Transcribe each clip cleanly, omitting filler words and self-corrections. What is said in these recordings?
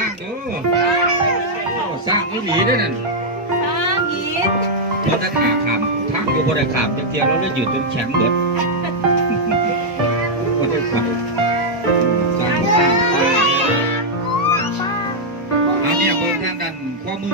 ร้างเด้อสร้างไม่หนีด้วยนั่นสร้างหินเราจะขาขามทั้งอยู่บนไอ้ขามจะเทียวเราเลยยืดจนแข็งเบิดบนไอ้ขามสร้างอันนี้เบอร์ทางด้านข้อมือ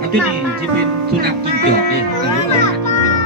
อันที่นี่ที่เป็นสุนัขจิ้งจอกนี่อันนี้ก็หาจิ้งจอก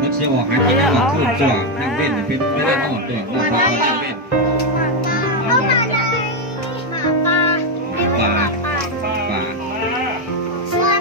มันเสียออกหากินได้ก็คือตัวนั่งเว้นเป็นไม่ได้นอนตัวเราพาเขานั่งเว้น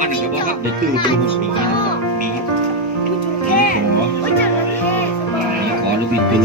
อันนี้ก็บอกว่าเดี๋ยวคือดูมีขอหรือบินตัว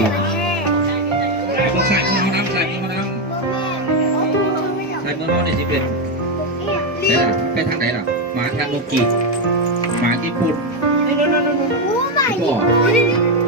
ต้องใส่มือน้ำใส่มือน้ำใส่มือน้ำนี่สิเป็นไหนล่ะไปทางไหนล่ะหมาทางโลกีหมาญี่ปุ่นก็ตัว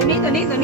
นี้นั่นเด้นอ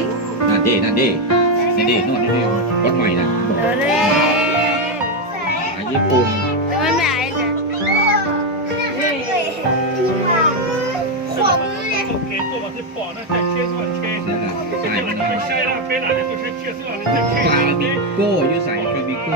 นนี่วัดใหม่นะหมาญี่ปุ่นฟามิโก้ยุ่ใส่ฟามิโก้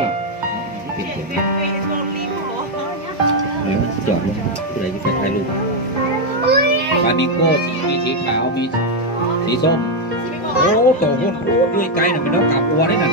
จอดลงอะไรที่เป็นไทยลูกฟามิโก้มีสีขาวมีสีส้มโอ้ตัวหุ่นด้วยไกลน่ะเป็นนกกาบบัวได้นั่น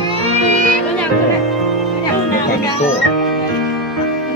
ฟามิโก้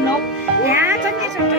นก呀真的是真的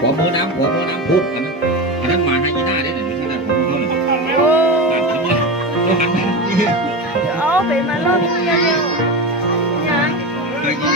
หัวมือน้ำพุกอันนั้นหมาไฮยีน่าได้หนึ่งอยู่ที่นั่นผมเขาเลยนั่นทำเนี่ยก็หันมา被马路边了，呀。ไฮยี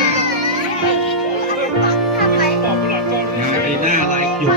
น่าลายจุด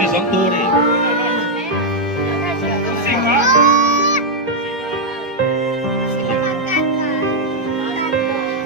มีสองตัวนี่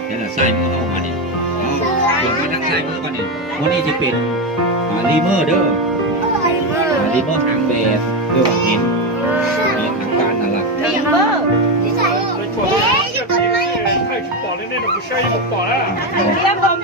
นี่แหละใส่มือเข้ามานี่เดี๋ยวมาทั้งใส่มือก่อนนี่วันนี้จะเป็นรีเมอร์เด้อรีเมอร์หางแบบเด้อเห็นทางการนั่นแหละรีเมอร์太饱了那种不是也不饱了。连宝宝，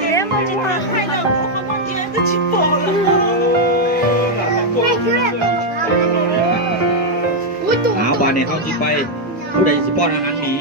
连宝今天看到我好像今天都吃饱了。เอาบ้านนี้เขาจีไปผู้ใดสิป้อนอาหารหมี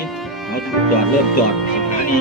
เอาจอดเริ่มจอดสถานี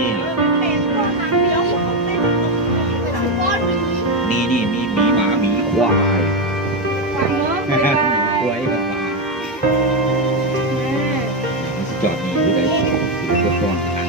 นี่มีหมีหมาหมีควายควายกับหมาจอดนี่ผู้ใดสิป้อนอาหาร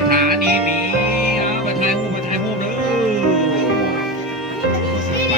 สถานีหมีมาถ่ายรูปเด้อไปใส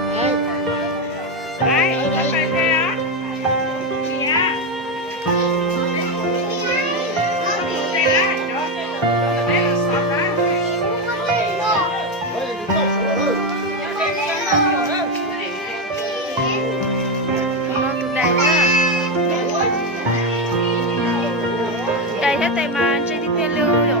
่แต่มาเจนี่เป็นเร็วอยู่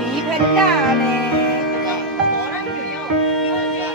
มีแพนด้าเลย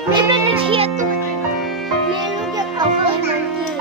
นี่เป็นเทียร์ตัวแม่ลูกจะเอาเข้าน้ำกิน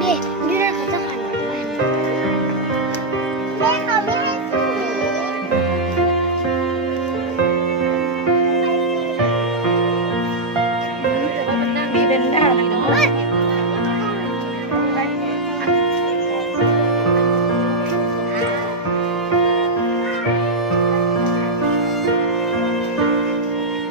นี่นี่เขาจะขายหน่อยไหมแม่เขาไม่ให้ซื้อมีแพนด้าเลยเนาะ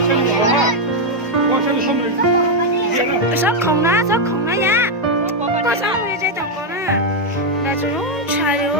像你了哈，我像你后面别了。 sốt không đó giá có sốt như thế đâu có nè là chúng nó chạy được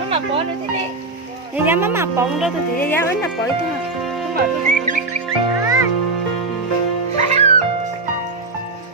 Mama bỏ nó thế đi. nhà giá má bọng đó thì giá ấy là bội thôi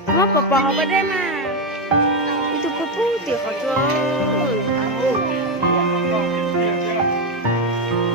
má bò vào đây mà đi tụi bố thì họ cho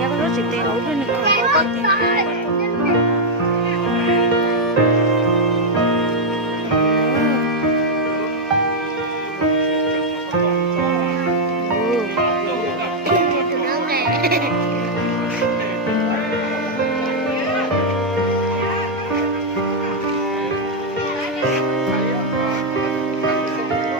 nhà con nó chỉ tiền ổn hơn nữa không có tiền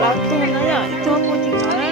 Lọt tôi nói rồi, tôi cô chị nói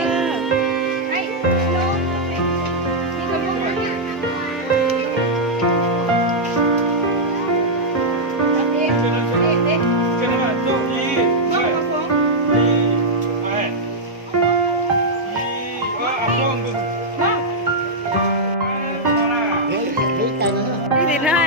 thì nó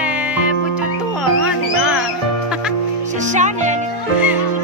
bố chú tôi mà thì nó sáng này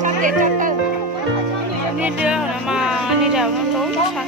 cho tiền cho tôi đi đưa mà đi đâu nó trốn nó sang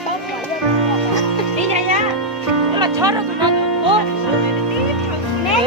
đi nha nha nó là chó đó tụi nó ôi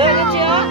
được chưa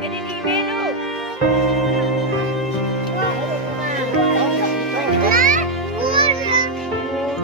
đi đi đi luôn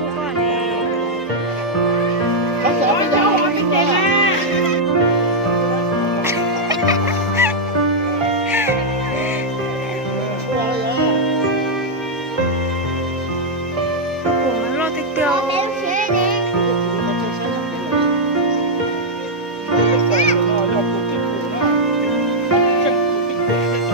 chú con này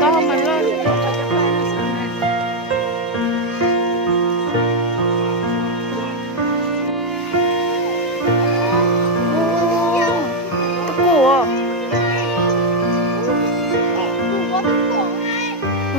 to mình lên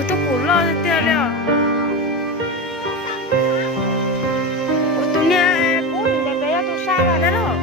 tôi củ lo rồi tiêu liệu tôi nghe bố mình đẹp bé tôi xa vào đó rồi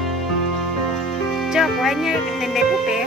cho của anh như đẹp đẹp bút bé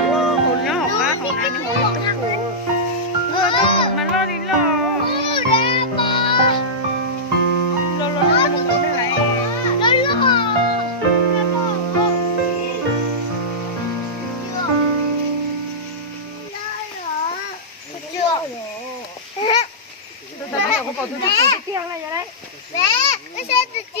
Mẹ, cái xe từ chưa?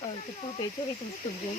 cái bút bé chưa bị tụt dưới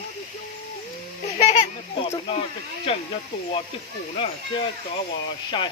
bỏ nó cái chân cho tùa cái củ nó chưa cho vào sai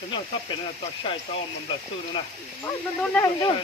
cho nó sắpเป็นตัวใช่เจ้ามันแบบซื้อนะ nó đang được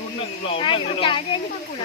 รุ่นหนึ่งเราหนึ่งเนาะ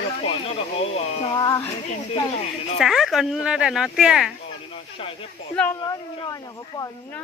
จะปล่อยเนาะเขาว่า giá còn là nó tia ใช่แค่ปล่อย lo lo nhỏ nhỏ có bỏ nó